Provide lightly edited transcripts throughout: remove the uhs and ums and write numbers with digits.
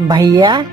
भैया,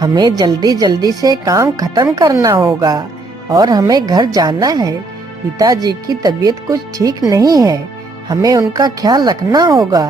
हमें जल्दी जल्दी से काम खत्म करना होगा और हमें घर जाना है। पिताजी की तबीयत कुछ ठीक नहीं है, हमें उनका ख्याल रखना होगा।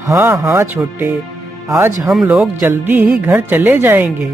हाँ हाँ छोटे, आज हम लोग जल्दी ही घर चले जाएंगे।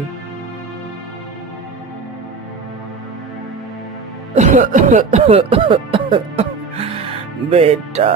बेटा,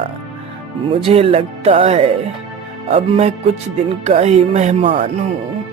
मुझे लगता है अब मैं कुछ दिन का ही मेहमान हूँ।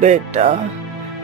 बेटा,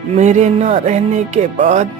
मेरे ना रहने के बाद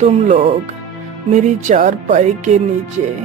तुम लोग मेरी चारपाई के नीचे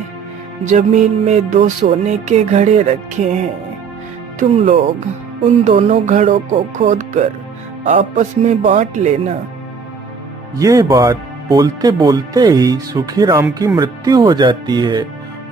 जमीन में 2 सोने के घड़े रखे हैं। तुम लोग उन दोनों घड़ों को खोदकर आपस में बांट लेना। ये बात बोलते बोलते ही सुखीराम की मृत्यु हो जाती है।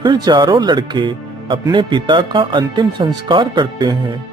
फिर चारों लड़के अपने पिता का अंतिम संस्कार करते हैं।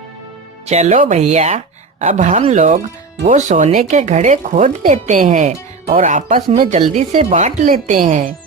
चलो भैया, अब हम लोग वो सोने के घड़े खोद लेते हैं और आपस में जल्दी से बांट लेते हैं।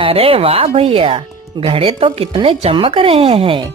अरे वाह भैया, घड़े तो कितने चमक रहे हैं।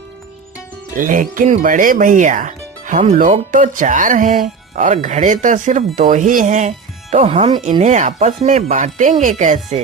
लेकिन बड़े भैया, हम लोग तो 4 हैं और घड़े तो सिर्फ 2 ही हैं, तो हम इन्हें आपस में बांटेंगे कैसे?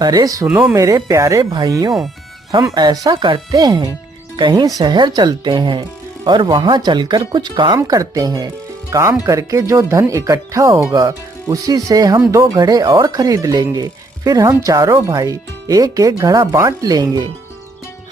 अरे सुनो मेरे प्यारे भाइयों, हम ऐसा करते हैं, कहीं शहर चलते हैं और वहाँ चलकर कुछ काम करते हैं। काम करके जो धन इकट्ठा होगा उसी से हम 2 घड़े और खरीद लेंगे। फिर हम चारों भाई एक एक घड़ा बांट लेंगे।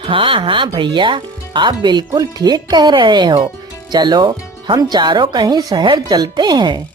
हाँ हाँ भैया, आप बिल्कुल ठीक कह रहे हो। चलो हम चारों कहीं शहर चलते हैं।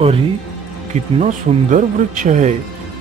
अरे कितना सुंदर वृक्ष है।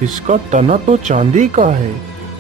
इसका तना तो चांदी का है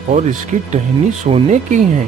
और इसकी टहनी सोने की है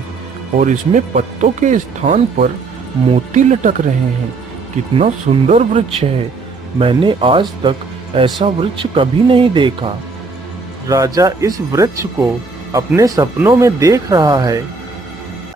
और इसमें पत्तों के स्थान पर मोती लटक रहे हैं। कितना सुंदर वृक्ष है। मैंने आज तक ऐसा वृक्ष कभी नहीं देखा। राजा इस वृक्ष को अपने सपनों में देख रहा है।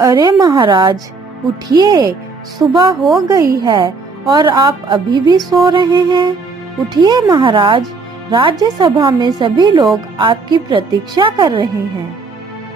अरे महाराज, उठिए, सुबह हो गई है और आप अभी भी सो रहे हैं। उठिए महाराज, राज्यसभा में सभी लोग आपकी प्रतीक्षा कर रहे हैं।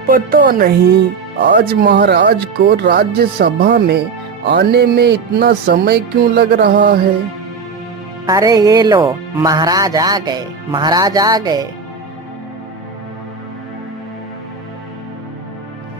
पता नहीं आज महाराज को राज्यसभा में आने में इतना समय क्यों लग रहा है। अरे ये लो, महाराज आ गए, महाराज आ गए।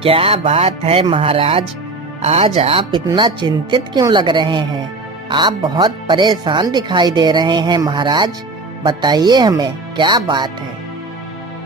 क्या बात है महाराज, आज आप इतना चिंतित क्यों लग रहे हैं? आप बहुत परेशान दिखाई दे रहे हैं महाराज। बताइए हमें क्या बात है।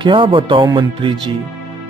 क्या बताऊं मंत्री जी,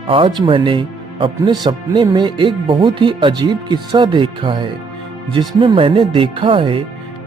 आज मैंने अपने सपने में एक बहुत ही अजीब किस्सा देखा है, जिसमें मैंने देखा है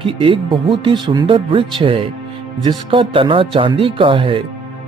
कि एक बहुत ही सुंदर वृक्ष है जिसका तना चांदी का है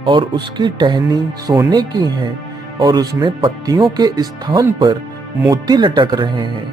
और उसकी टहनी सोने की है और उसमें पत्तियों के स्थान पर मोती लटक रहे हैं।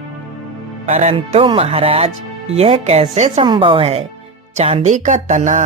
परंतु महाराज, यह कैसे संभव है? चांदी का तना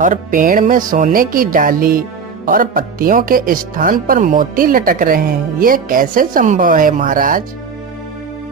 और पेड़ में सोने की डाली और पत्तियों के स्थान पर मोती लटक रहे हैं, यह कैसे संभव है महाराज?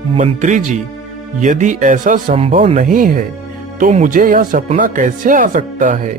मंत्री जी, यदि ऐसा संभव नहीं है तो मुझे यह सपना कैसे आ सकता है?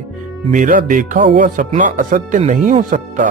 मेरा देखा हुआ सपना असत्य नहीं हो सकता।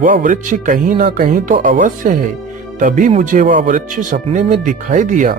वह वृक्ष कहीं ना कहीं तो अवश्य है, तभी मुझे वह वृक्ष सपने में दिखाई दिया।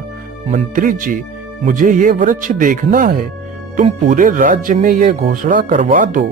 मंत्री जी, मुझे ये वृक्ष देखना है। तुम पूरे राज्य में ये घोषणा करवा दो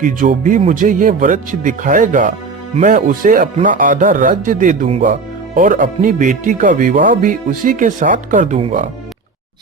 कि जो भी मुझे ये वृक्ष दिखाएगा, मैं उसे अपना आधा राज्य दे दूंगा और अपनी बेटी का विवाह भी उसी के साथ कर दूंगा।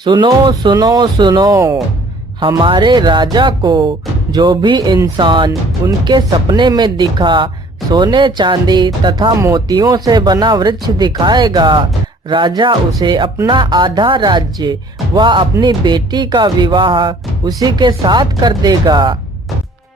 सुनो सुनो सुनो, हमारे राजा को जो भी इंसान उनके सपने में दिखा सोने चांदी तथा मोतियों से बना वृक्ष दिखाएगा, राजा उसे अपना आधा राज्य व अपनी बेटी का विवाह उसी के साथ कर देगा।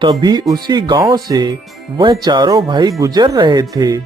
तभी उसी गांव से वह चारों भाई गुजर रहे थे।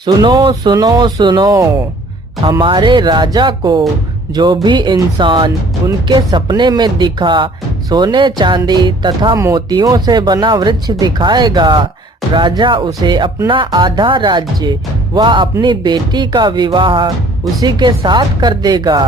सुनो सुनो सुनो, हमारे राजा को जो भी इंसान उनके सपने में दिखा सोने चांदी तथा मोतियों से बना वृक्ष दिखाएगा, राजा उसे अपना आधा राज्य व अपनी बेटी का विवाह उसी के साथ कर देगा।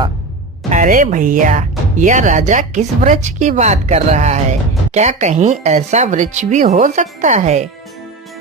अरे भैया, यह राजा किस वृक्ष की बात कर रहा है? क्या कहीं ऐसा वृक्ष भी हो सकता है?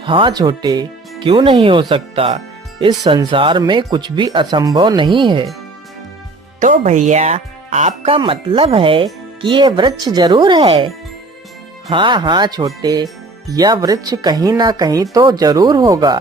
हाँ छोटे, क्यों नहीं हो सकता? इस संसार में कुछ भी असंभव नहीं है। तो भैया, आपका मतलब है कि ये वृक्ष जरूर है? हाँ हाँ छोटे, यह वृक्ष कहीं ना कहीं तो जरूर होगा।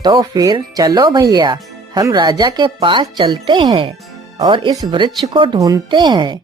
तो फिर चलो भैया, हम राजा के पास चलते हैं और इस वृक्ष को ढूंढते हैं।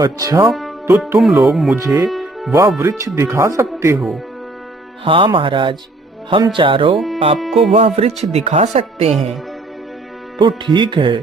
अच्छा, तो तुम लोग मुझे वह वृक्ष दिखा सकते हो? हाँ महाराज, हम चारों आपको वह वृक्ष दिखा सकते हैं। तो ठीक है,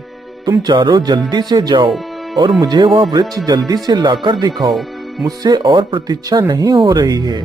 तुम चारों जल्दी से जाओ और मुझे वह वृक्ष जल्दी से लाकर दिखाओ। मुझसे और प्रतीक्षा नहीं हो रही है।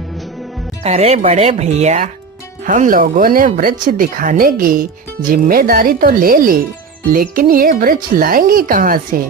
अरे बड़े भैया, हम लोगों ने वृक्ष दिखाने की जिम्मेदारी तो ले ली, लेकिन ये वृक्ष लाएंगे कहाँ से?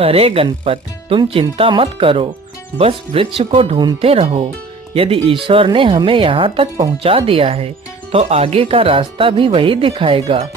अरे गणपत, तुम चिंता मत करो, बस वृक्ष को ढूंढते रहो। यदि ईश्वर ने हमें यहाँ तक पहुँचा दिया है, तो आगे का रास्ता भी वही दिखाएगा।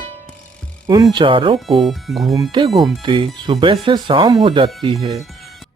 उन चारों को घूमते घूमते सुबह से शाम हो जाती है,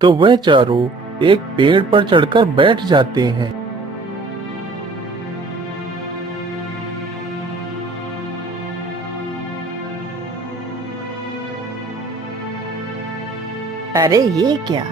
तो वह चारों एक पेड़ पर चढ़कर बैठ जाते हैं। अरे ये क्या?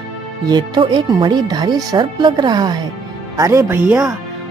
ये तो एक मणिधारी सर्प लग रहा है। अरे भैया,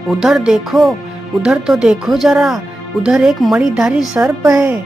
उधर देखो, उधर तो देखो जरा, उधर एक मणिधारी सर्प है।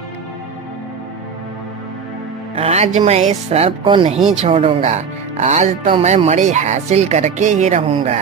आज मैं इस सर्प को नहीं छोड़ूंगा। आज तो मैं मणि हासिल करके ही रहूंगा।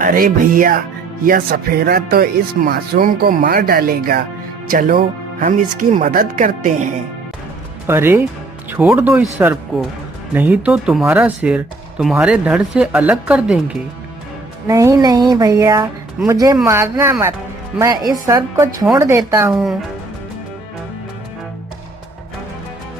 अरे भैया, यह सफेरा तो इस मासूम को मार डालेगा। चलो हम इसकी मदद करते हैं। अरे छोड़ दो इस सर्प को, नहीं तो तुम्हारा सिर तुम्हारे धड़ से अलग कर देंगे। नहीं नहीं भैया, मुझे मारना मत, मैं इस सर्प को छोड़ देता हूँ।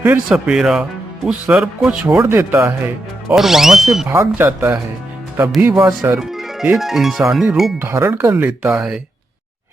फिर सपेरा उस सर्प को छोड़ देता है और वहाँ से भाग जाता है। तभी वह सर्प एक इंसानी रूप धारण कर लेता है।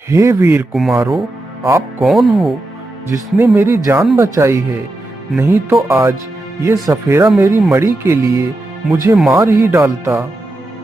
हे वीर कुमारों, आप कौन हो जिसने मेरी जान बचाई है? नहीं तो आज ये सफेरा मेरी मणि के लिए मुझे मार ही डालता।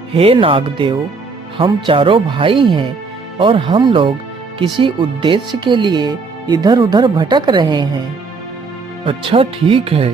हे नागदेव, हम चारों भाई हैं और हम लोग किसी उद्देश्य के लिए इधर उधर भटक रहे हैं। अच्छा ठीक है,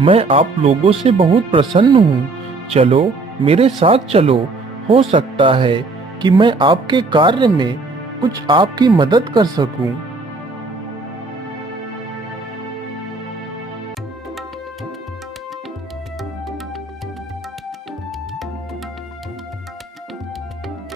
मैं आप लोगों से बहुत प्रसन्न हूँ। चलो मेरे साथ चलो, हो सकता है कि मैं आपके कार्य में कुछ आपकी मदद कर सकूं।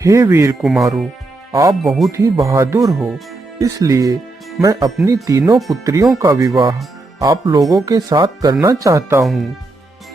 हे वीर कुमारों, आप बहुत ही बहादुर हो, इसलिए मैं अपनी तीनों पुत्रियों का विवाह आप लोगों के साथ करना चाहता हूँ।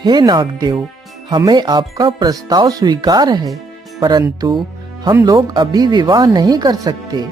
हे नागदेव, हमें आपका प्रस्ताव स्वीकार है, परंतु हम लोग अभी विवाह नहीं कर सकते।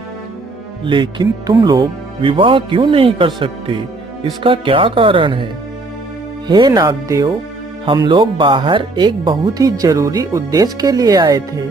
लेकिन तुम लोग विवाह क्यों नहीं कर सकते? इसका क्या कारण है? हे नागदेव, हम लोग बाहर एक बहुत ही जरूरी उद्देश्य के लिए आए थे।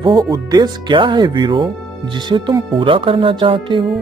वो उद्देश्य क्या है वीरो, जिसे तुम पूरा करना चाहते हो?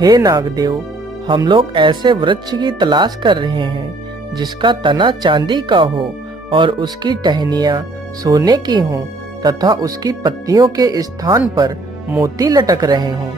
हे नागदेव, हम लोग ऐसे वृक्ष की तलाश कर रहे हैं जिसका तना चांदी का हो और उसकी टहनियाँ सोने की हों तथा उसकी पत्तियों के स्थान पर मोती लटक रहे हों।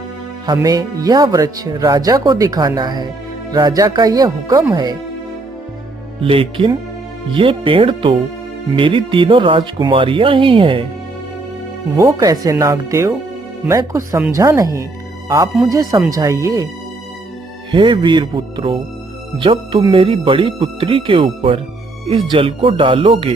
हमें यह वृक्ष राजा को दिखाना है, राजा का यह हुक्म है। लेकिन ये पेड़ तो मेरी तीनों राजकुमारियां ही हैं। वो कैसे नागदेव? मैं कुछ समझा नहीं, आप मुझे समझाइए। हे वीर पुत्रों, जब तुम मेरी बड़ी पुत्री के ऊपर इस जल को डालोगे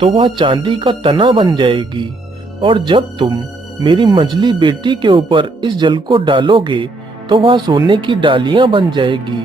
तो वह चांदी का तना बन जाएगी, और जब तुम मेरी मझली बेटी के ऊपर इस जल को डालोगे तो वह सोने की डालियां बन जाएगी,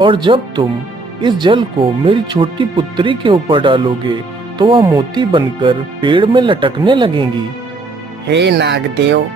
और जब तुम इस जल को मेरी छोटी पुत्री के ऊपर डालोगे तो वह मोती बनकर पेड़ में लटकने लगेंगी। हे नागदेव,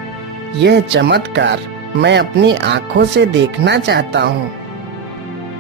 यह चमत्कार मैं अपनी आँखों से देखना चाहता हूँ।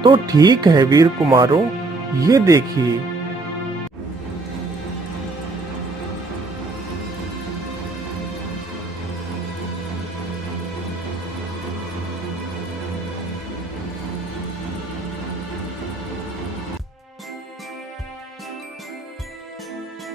तो ठीक है वीर कुमारों, ये देखिए।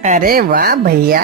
अरे वाह भैया,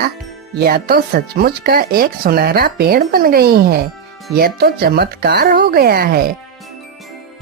यह तो सचमुच का एक सुनहरा पेड़ बन गई है। यह तो चमत्कार हो गया है।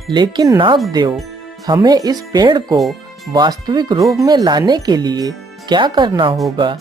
लेकिन नागदेव, हमें इस पेड़ को वास्तविक रूप में लाने के लिए क्या करना होगा?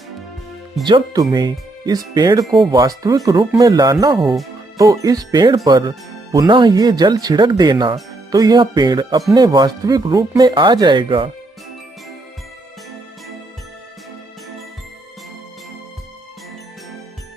जब तुम्हें इस पेड़ को वास्तविक रूप में लाना हो तो इस पेड़ पर पुनः ये जल छिड़क देना, तो यह पेड़ अपने वास्तविक रूप में आ जाएगा।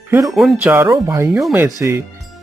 फिर उन चारों भाइयों में से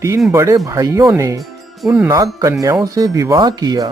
3 बड़े भाइयों ने उन नाग कन्याओं से विवाह किया।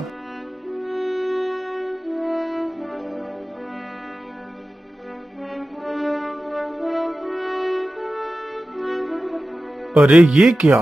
अरे ये क्या,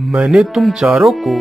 मैंने तुम चारों को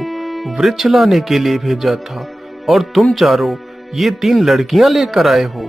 वृक्ष लाने के लिए भेजा था और तुम चारों ये 3 लड़कियां लेकर आए हो।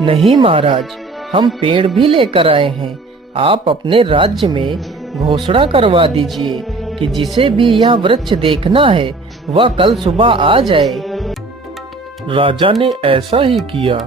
नहीं महाराज, हम पेड़ भी लेकर आए हैं। आप अपने राज्य में घोषणा करवा दीजिए कि जिसे भी यह वृक्ष देखना है वह कल सुबह आ जाए। राजा ने ऐसा ही किया।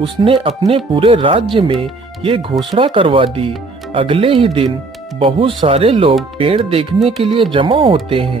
उसने अपने पूरे राज्य में ये घोषणा करवा दी। अगले ही दिन बहुत सारे लोग पेड़ देखने के लिए जमा होते हैं।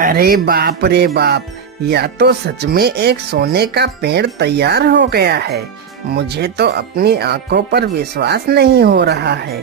अरे बाप रे बाप, यह तो सच में एक सोने का पेड़ तैयार हो गया है। मुझे तो अपनी आंखों पर विश्वास नहीं हो रहा है।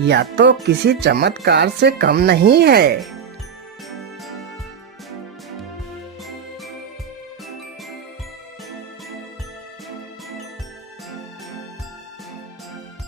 यह तो किसी चमत्कार से कम नहीं है।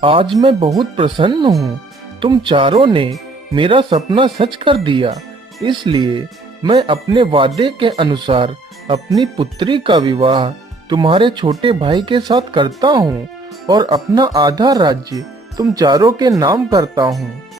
आज मैं बहुत प्रसन्न हूँ। तुम चारों ने मेरा सपना सच कर दिया। इसलिए मैं अपने वादे के अनुसार अपनी पुत्री का विवाह तुम्हारे छोटे भाई के साथ करता हूँ और अपना आधा राज्य तुम चारों के नाम करता हूँ।